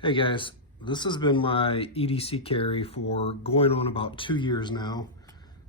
Hey guys, this has been my EDC carry for going on about 2 years now.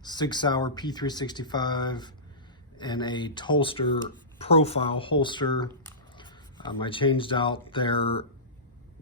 Sauer P365 and a holster, profile holster. I changed out their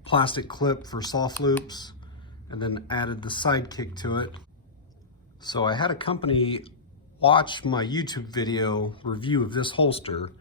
plastic clip for soft loops and then added the sidekick to it. So I had a company watch my YouTube video review of this holster.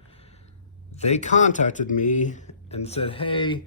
They contacted me and said, hey,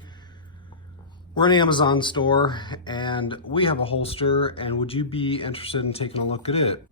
we're an Amazon store and we have a holster, and would you be interested in taking a look at it?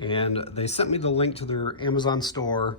And they sent me the link to their Amazon store,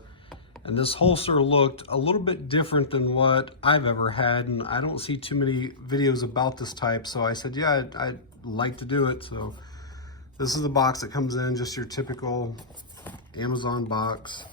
and this holster looked a little bit different than what I've ever had, and I don't see too many videos about this type, so I said, yeah, I'd like to do it. So this is the box that comes in, just your typical Amazon box.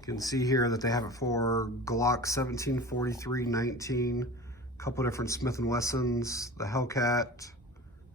You can see here that they have it for Glock 17, 43, 19, a couple different Smith & Wessons, the Hellcat,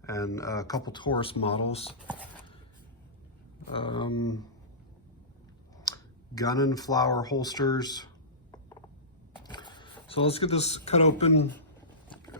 and a couple Taurus models. Gun and flower holsters. So let's get this cut open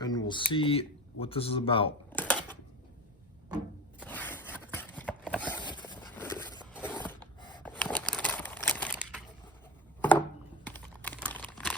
and we'll see what this is about.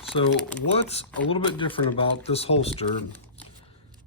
So what's a little bit different about this holster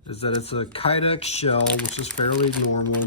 is that it's a Kydex shell, which is fairly normal.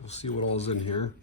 We'll see what all is in here.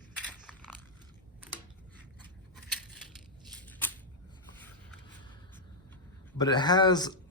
But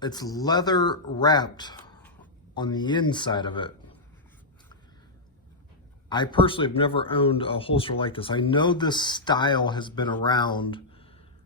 it's leather wrapped on the inside of it. I personally have never owned a holster like this. I know this style has been around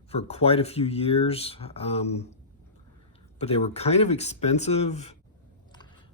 for quite a few years, but they were kind of expensive.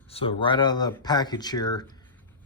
So right out of the package here,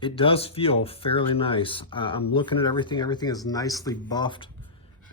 it does feel fairly nice. I'm looking at everything. Everything is nicely buffed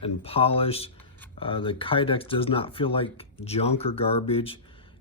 and polished. The Kydex does not feel like junk or garbage.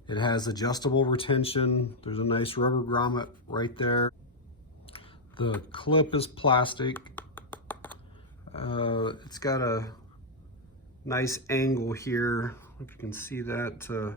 It has adjustable retention. There's a nice rubber grommet right there. The clip is plastic. It's got a nice angle here, if you can see that, to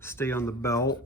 stay on the belt.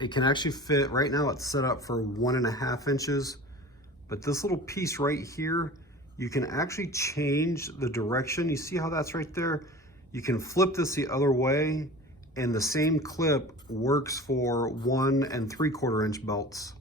It can actually fit, right now it's set up for 1.5 inches, but this little piece right here, you can actually change the direction. You see how that's right there? You can flip this the other way, and the same clip works for 1 3/4 inch belts.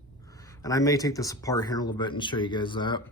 And I may take this apart here in a little bit and show you guys that.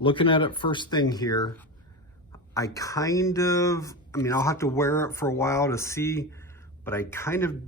Looking at it first thing here, I'll have to wear it for a while to see, but I kind of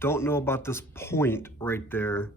don't know about this point right there.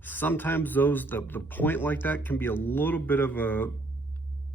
Sometimes the point like that can be a little bit of a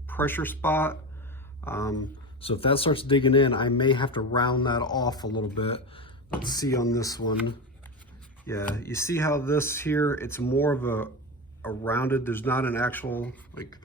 pressure spot. So if that starts digging in, I may have to round that off a little bit. Let's see on this one. Yeah, you see how this here, it's more of a rounded, there's not an actual like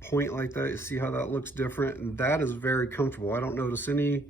point like that. You see how that looks different, and that is very comfortable. I don't notice any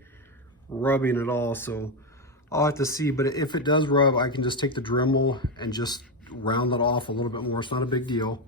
rubbing at all, so I'll have to see. But if it does rub, I can just take the Dremel and just round it off a little bit more. It's not a big deal,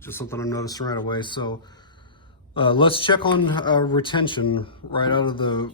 just something I'm noticing right away. So let's check on retention right out of the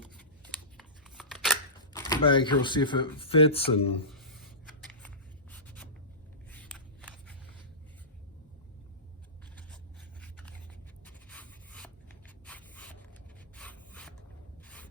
bag here. We'll see if it fits. And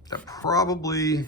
that probably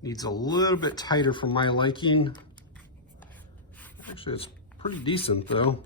needs a little bit tighter for my liking. Actually, it's pretty decent though.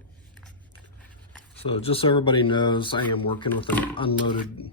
So just so everybody knows, I am working with an unloaded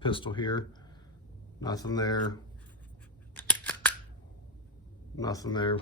pistol here. Nothing there. Nothing there.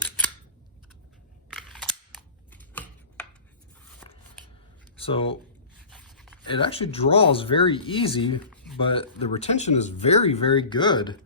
So it actually draws very easy, but the retention is very, very good.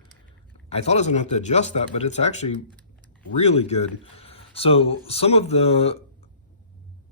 I thought I was gonna have to adjust that, but it's actually really good. So some of the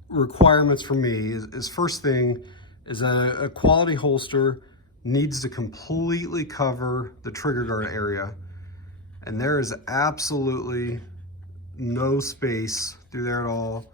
requirements for me is first thing is that a quality holster needs to completely cover the trigger guard area. And there is absolutely no space through there at all.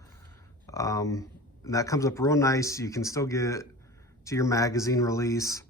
And that comes up real nice. You can still get to your magazine release.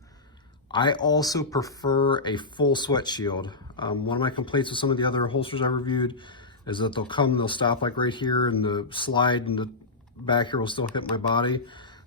I also prefer a full sweat shield. One of my complaints with some of the other holsters I reviewed is that they'll stop like right here, and the slide in the back here will still hit my body.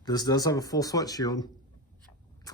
This does have a full sweat shield,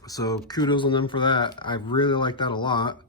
so kudos on them for that. I really like that a lot.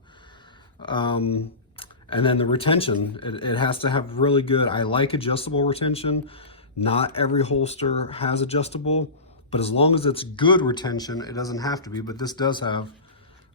And then the retention, it has to have really good, I like adjustable retention. Not every holster has adjustable, but as long as it's good retention, it doesn't have to be, but this does have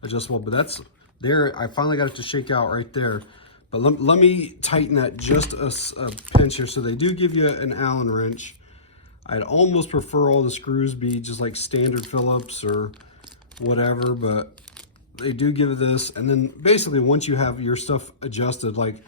adjustable. But that's there, I finally got it to shake out right there. But let me tighten that just a pinch here. So they do give you an Allen wrench. I'd almost prefer all the screws be just like standard Phillips or whatever, but they do give it this. And then basically once you have your stuff adjusted, like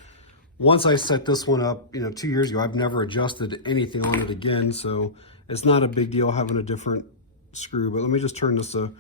once I set this one up, 2 years ago, I've never adjusted anything on it again. So it's not a big deal having a different screw. But let me just turn this a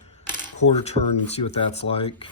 quarter turn and see what that's like.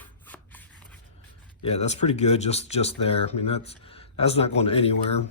Yeah, that's pretty good just there. I mean, that's not going anywhere.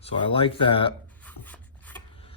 So I like that.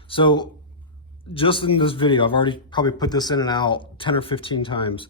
So just in this video, I've already probably put this in and out 10 or 15 times,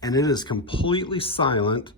and it is completely silent.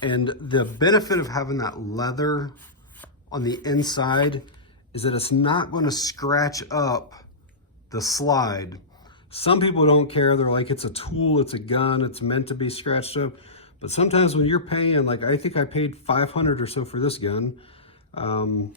And the benefit of having that leather on the inside is that it's not going to scratch up the slide. Some people don't care. They're like, it's a tool, it's a gun, it's meant to be scratched up. But sometimes when you're paying, like I think I paid $500 or so for this gun, and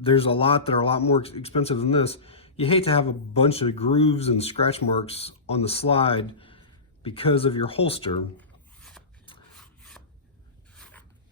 there's a lot that are a lot more expensive than this. You hate to have a bunch of grooves and scratch marks on the slide because of your holster. And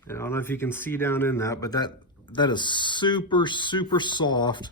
I don't know if you can see down in that, but that is super, super soft.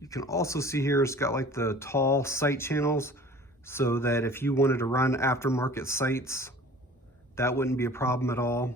You can also see here it's got like the tall sight channels, so that if you wanted to run aftermarket sights, that wouldn't be a problem at all.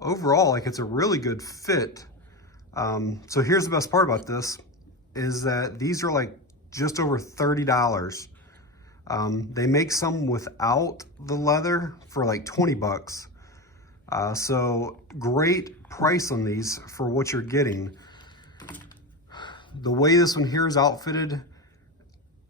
Overall, like it's a really good fit. So here's the best part about this, is that these are like just over $30. They make some without the leather for like 20 bucks. So great price on these for what you're getting. The way this one here is outfitted,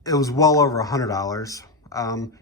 it was well over $100.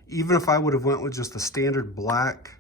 Even if I would have went with just the standard black,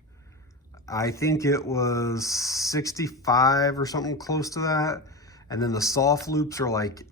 I think it was 65 or something close to that. And then the soft loops are like,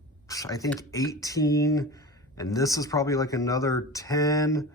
I think 18, and this is probably like another 10.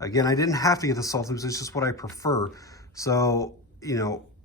Again, I didn't have to get the soft loops, it's just what I prefer. So,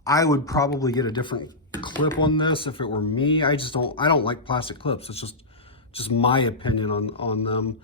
I would probably get a different clip on this if it were me. I don't like plastic clips. It's just my opinion on them.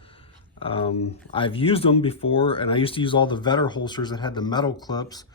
I've used them before, and I used to use all the Vetter holsters that had the metal clips,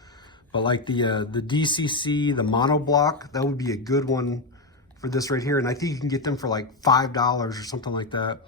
but like the DCC, the monoblock, that would be a good one for this right here. And I think you can get them for like $5 or something like that.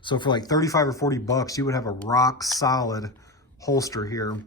So for like 35 or 40 bucks, you would have a rock solid holster here.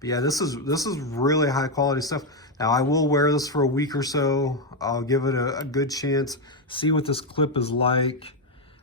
But yeah, this is really high quality stuff. Now I will wear this for a week or so. I'll give it a good chance, see what this clip is like.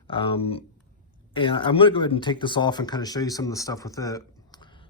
And I'm gonna go ahead and take this off and kind of show you some of the stuff with it.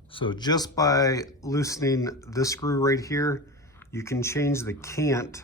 So just by loosening this screw right here, you can change the cant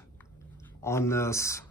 on this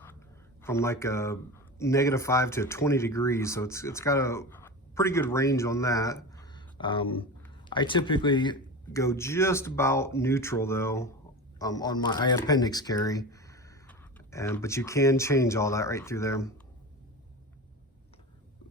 from like a -5 to 20 degrees. So it's got a pretty good range on that. I typically go just about neutral though, on my appendix carry, but you can change all that right through there.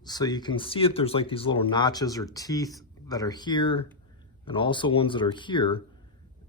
So you can see it, there's like these little notches or teeth that are here, and also ones that are here.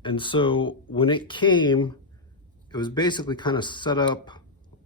And so when it came, it was basically kind of set up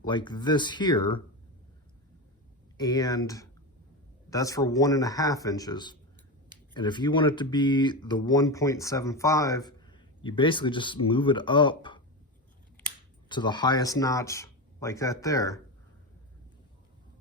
like this here, and that's for 1.5 inches. And if you want it to be the 1.75, you basically just move it up to the highest notch like that there.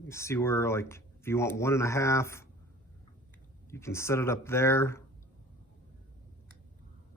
You see where, like, if you want 1.5, you can set it up there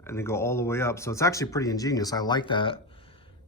and then go all the way up. So it's actually pretty ingenious. I like that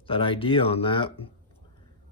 idea on that.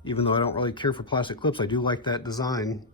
Even though I don't really care for plastic clips, I do like that design.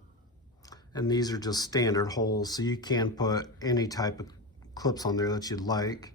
And these are just standard holes, so you can put any type of clips on there that you'd like.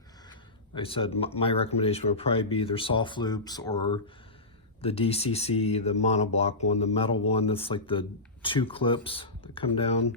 Like I said, my recommendation would probably be either soft loops or the DCC, the monoblock one, the metal one that's like the 2 clips that come down.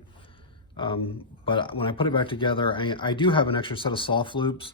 But when I put it back together, I do have an extra set of soft loops,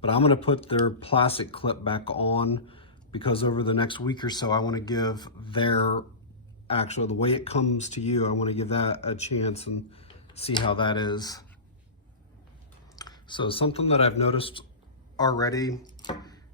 but I'm gonna put their plastic clip back on because over the next week or so, I wanna give their actual, the way it comes to you, I wanna give that a chance and see how that is. So something that I've noticed already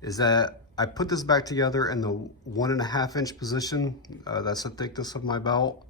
is that I put this back together in the 1.5 inch position. That's the thickness of my belt.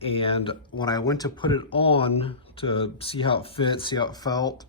And when I went to put it on to see how it fit, see how it felt,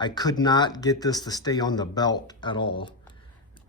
I could not get this to stay on the belt at all.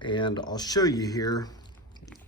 And I'll show you here.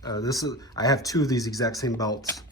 I have 2 of these exact same belts.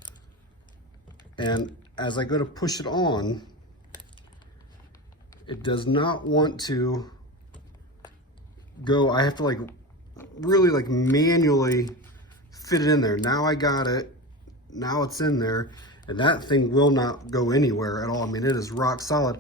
And as I go to push it on, it does not want to go. I have to like really like manually fit it in there. Now I got it. Now it's in there. And that thing will not go anywhere at all. I mean, it is rock solid.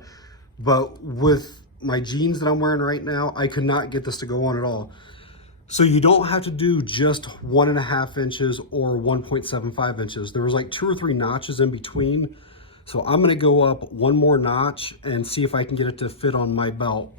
But with my jeans that I'm wearing right now, I could not get this to go on at all. So you don't have to do just 1.5 inches or 1.75 inches. There was like 2 or 3 notches in between. So I'm gonna go up 1 more notch and see if I can get it to fit on my belt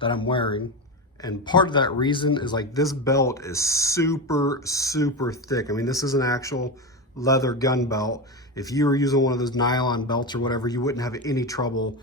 that I'm wearing. And part of that reason is like this belt is super, super thick. I mean, this is an actual leather gun belt. If you were using one of those nylon belts or whatever, you wouldn't have any trouble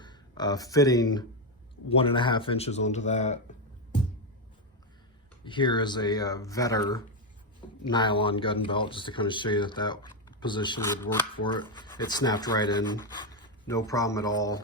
fitting 1.5 inches onto that. Here is a Vetter nylon gun belt, just to kind of show you that that position would work for it. It snapped right in, no problem at all.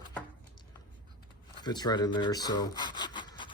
Fits right in there. So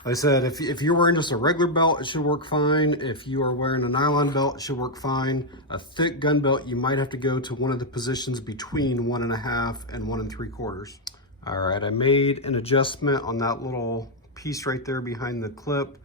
like I said, if you're wearing just a regular belt, it should work fine. If you are wearing a nylon belt, it should work fine. A thick gun belt, you might have to go to one of the positions between 1.5 and 1 3/4. All right, I made an adjustment on that little piece right there behind the clip.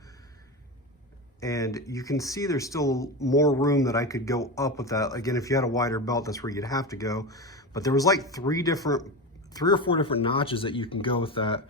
And you can see there's still more room that I could go up with that. Again, if you had a wider belt, that's where you'd have to go. But there was like 3 or 4 different notches that you can go with that.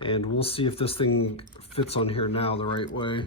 And we'll see if this thing fits on here now the right way.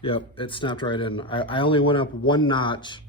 Yep, it snapped right in. I only went up 1 notch,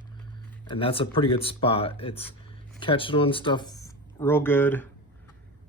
and that's a pretty good spot. It's catching on stuff real good.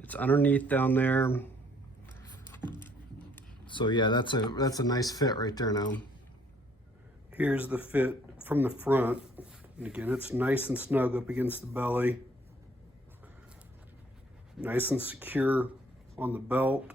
It's underneath down there. So yeah, that's a nice fit right there now. Here's the fit from the front. And again, it's nice and snug up against the belly. Nice and secure on the belt.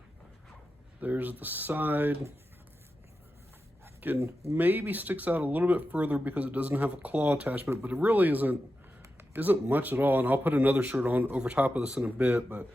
There's the side. Again, maybe sticks out a little bit further because it doesn't have a claw attachment, but it really isn't much at all. And I'll put another shirt on over top of this in a bit, but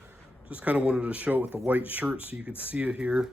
just kind of wanted to show it with the white shirt so you could see it here.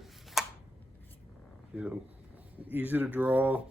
You know, easy to draw.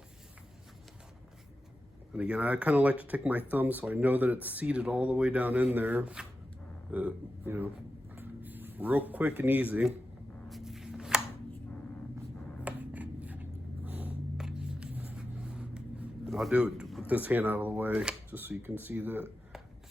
And again, I kind of like to take my thumb so I know that it's seated all the way down in there. You know, real quick and easy. And I'll do it with this hand out of the way just so you can see that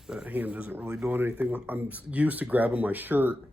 that hand isn't really doing anything. I'm used to grabbing my shirt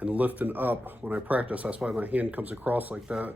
and lifting up when I practice. That's why my hand comes across like that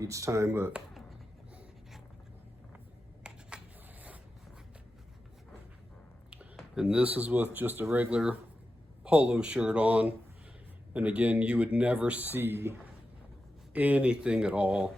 each time. But and this is with just a regular polo shirt on, and again, you would never see anything at all.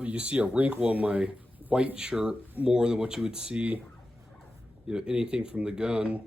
You see a wrinkle on my white shirt more than what you would see, you know, anything from the gun.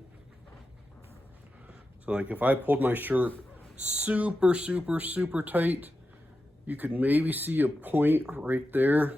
So like if I pulled my shirt super, super, super tight, you could maybe see a point right there,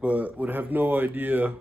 but would have no idea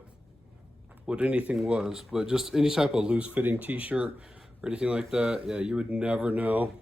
what anything was. But just any type of loose fitting t-shirt or anything like that, yeah, you would never know.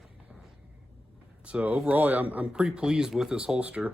So overall, I'm pretty pleased with this holster.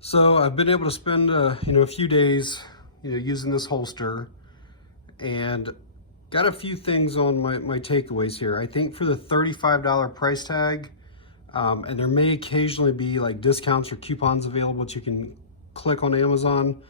So I've been able to spend you know, a few days, you know, using this holster, and got a few things on my takeaways here. I think for the $35 price tag, and there may occasionally be like discounts or coupons available that you can click on Amazon,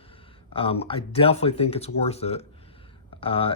I definitely think it's worth it.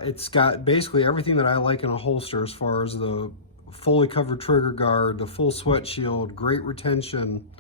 It's got basically everything that I like in a holster, as far as the fully covered trigger guard, the full sweat shield, great retention.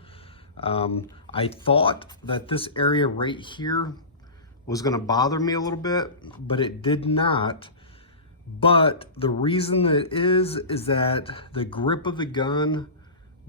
I thought that this area right here was gonna bother me a little bit, but it did not. But the reason that it is that the grip of the gun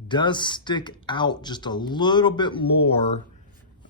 does stick out just a little bit more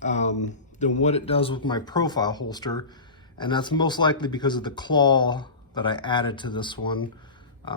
than what it does with my profile holster. And that's most likely because of the claw that I added to this one.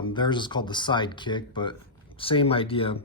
Theirs is called the Sidekick, but same idea.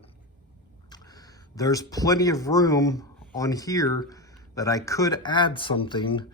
There's plenty of room on here that I could add something.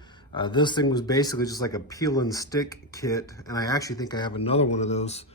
This thing was basically just like a peel and stick kit, and I actually think I have another one of those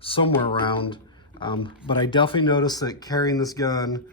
somewhere around. But I definitely noticed that carrying this gun,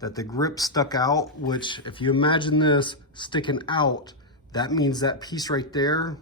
that the grip stuck out, which if you imagine this sticking out, that means that piece right there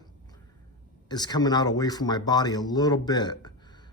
is coming out away from my body a little bit.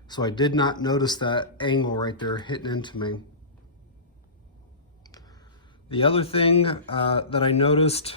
So I did not notice that angle right there hitting into me. The other thing that I noticed,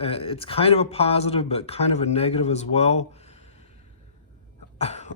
it's kind of a positive, but kind of a negative as well.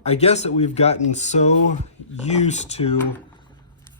I guess that we've gotten so used to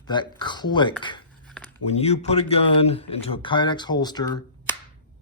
that click. When you put a gun into a Kydex holster,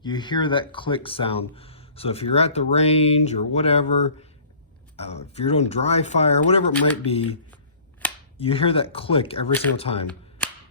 you hear that click sound. So if you're at the range or whatever, if you're doing dry fire, whatever it might be, you hear that click every single time.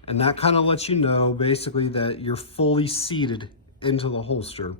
And that kind of lets you know basically that you're fully seated into the holster.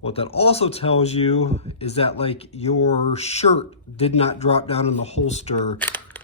What that also tells you is that like your shirt did not drop down in the holster,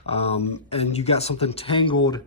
and you got something tangled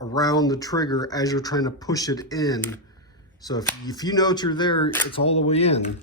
around the trigger as you're trying to push it in. So if you know that you're there, it's all the way in.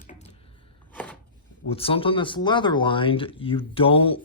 With something that's leather lined, you don't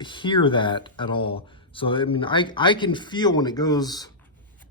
hear that at all. So I mean, I can feel when it goes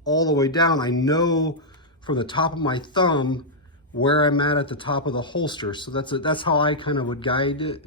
all the way down. I know from the top of my thumb where I'm at the top of the holster. So that's how I kind of would guide it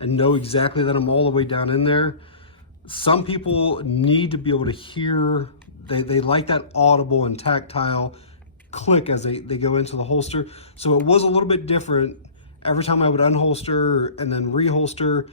and know exactly that I'm all the way down in there. Some people need to be able to hear, they like that audible and tactile click as they go into the holster. So it was a little bit different every time I would unholster and then reholster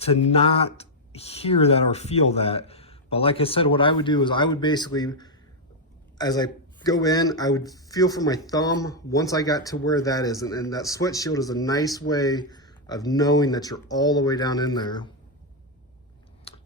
to not hear that or feel that. But like I said, what I would do is I would basically, as I go in, I would feel for my thumb once I got to where that is. And that sweat shield is a nice way of knowing that you're all the way down in there.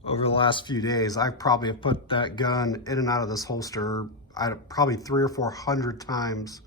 Over the last few days, I probably have put that gun in and out of this holster probably 300 or 400 times.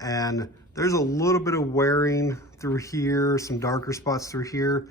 And there's a little bit of wearing through here, some darker spots through here.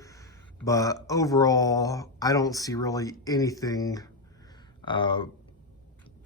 But overall, I don't see really anything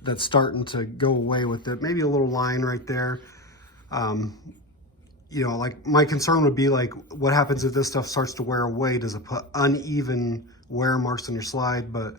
that's starting to go away with it. Maybe a little line right there. You know, like my concern would be like, what happens if this stuff starts to wear away? Does it put uneven wear marks on your slide? But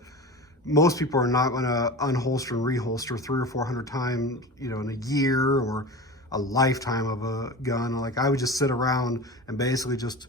most people are not going to unholster and reholster 300 or 400 times, you know, in a year or a lifetime of a gun. Like I would just sit around and basically just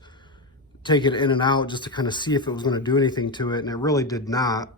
take it in and out just to kind of see if it was going to do anything to it, and it really did not.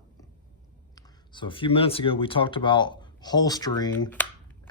So a few minutes ago we talked about holstering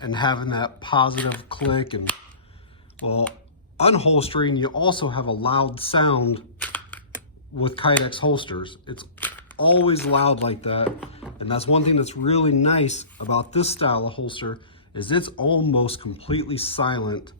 and having that positive click, and well, unholstering, you also have a loud sound with Kydex holsters. It's always loud like that, and that's one thing that's really nice about this style of holster is it's almost completely silent.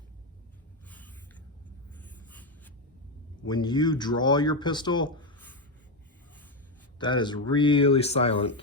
When you draw your pistol, that is really silent.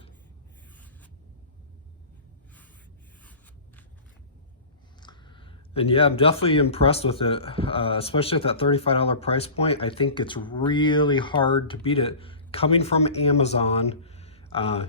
And yeah, I'm definitely impressed with it, especially at that $35 price point. I think it's really hard to beat it. Coming from Amazon,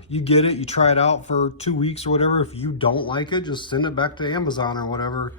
you get it, you try it out for 2 weeks or whatever. If you don't like it, just send it back to Amazon or whatever.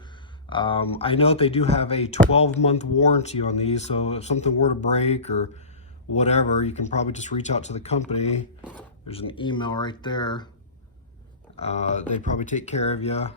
I know that they do have a 12-month warranty on these, so if something were to break or whatever, you can probably just reach out to the company. There's an email right there. They probably take care of you.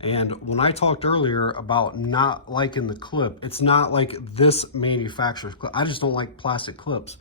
And when I talked earlier about not liking the clip, it's not like this manufacturer's clip. I just don't like plastic clips.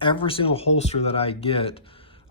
Every single holster that I get,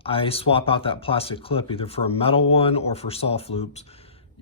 I swap out that plastic clip either for a metal one or for soft loops.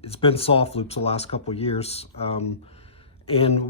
It's been soft loops the last couple years. And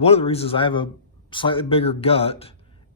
one of the reasons I have a slightly bigger gut,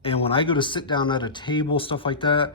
and when I go to sit down at a table, stuff like that,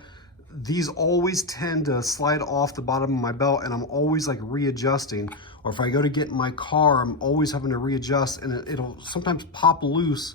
these always tend to slide off the bottom of my belt, and I'm always like readjusting. Or if I go to get in my car, I'm always having to readjust, and it'll sometimes pop loose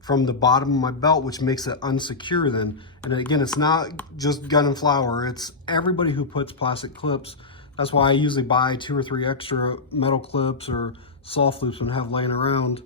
from the bottom of my belt, which makes it unsecure then. And again, it's not just gun and flower, it's everybody who puts plastic clips. That's why I usually buy 2 or 3 extra metal clips or soft loops and have laying around.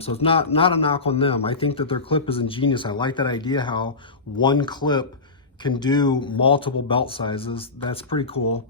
So it's not a knock on them. I think that their clip is ingenious. I like that idea how one clip can do multiple belt sizes. That's pretty cool.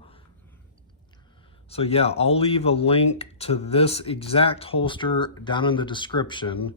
So yeah, I'll leave a link to this exact holster down in the description.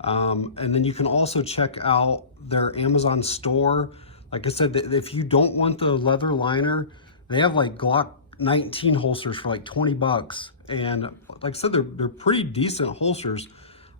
And then you can also check out their Amazon store. Like I said, if you don't want the leather liner, they have like Glock 19 holsters for like 20 bucks. And like I said, they're pretty decent holsters.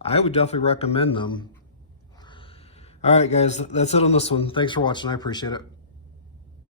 I would definitely recommend them. All right, guys, that's it on this one. Thanks for watching. I appreciate it.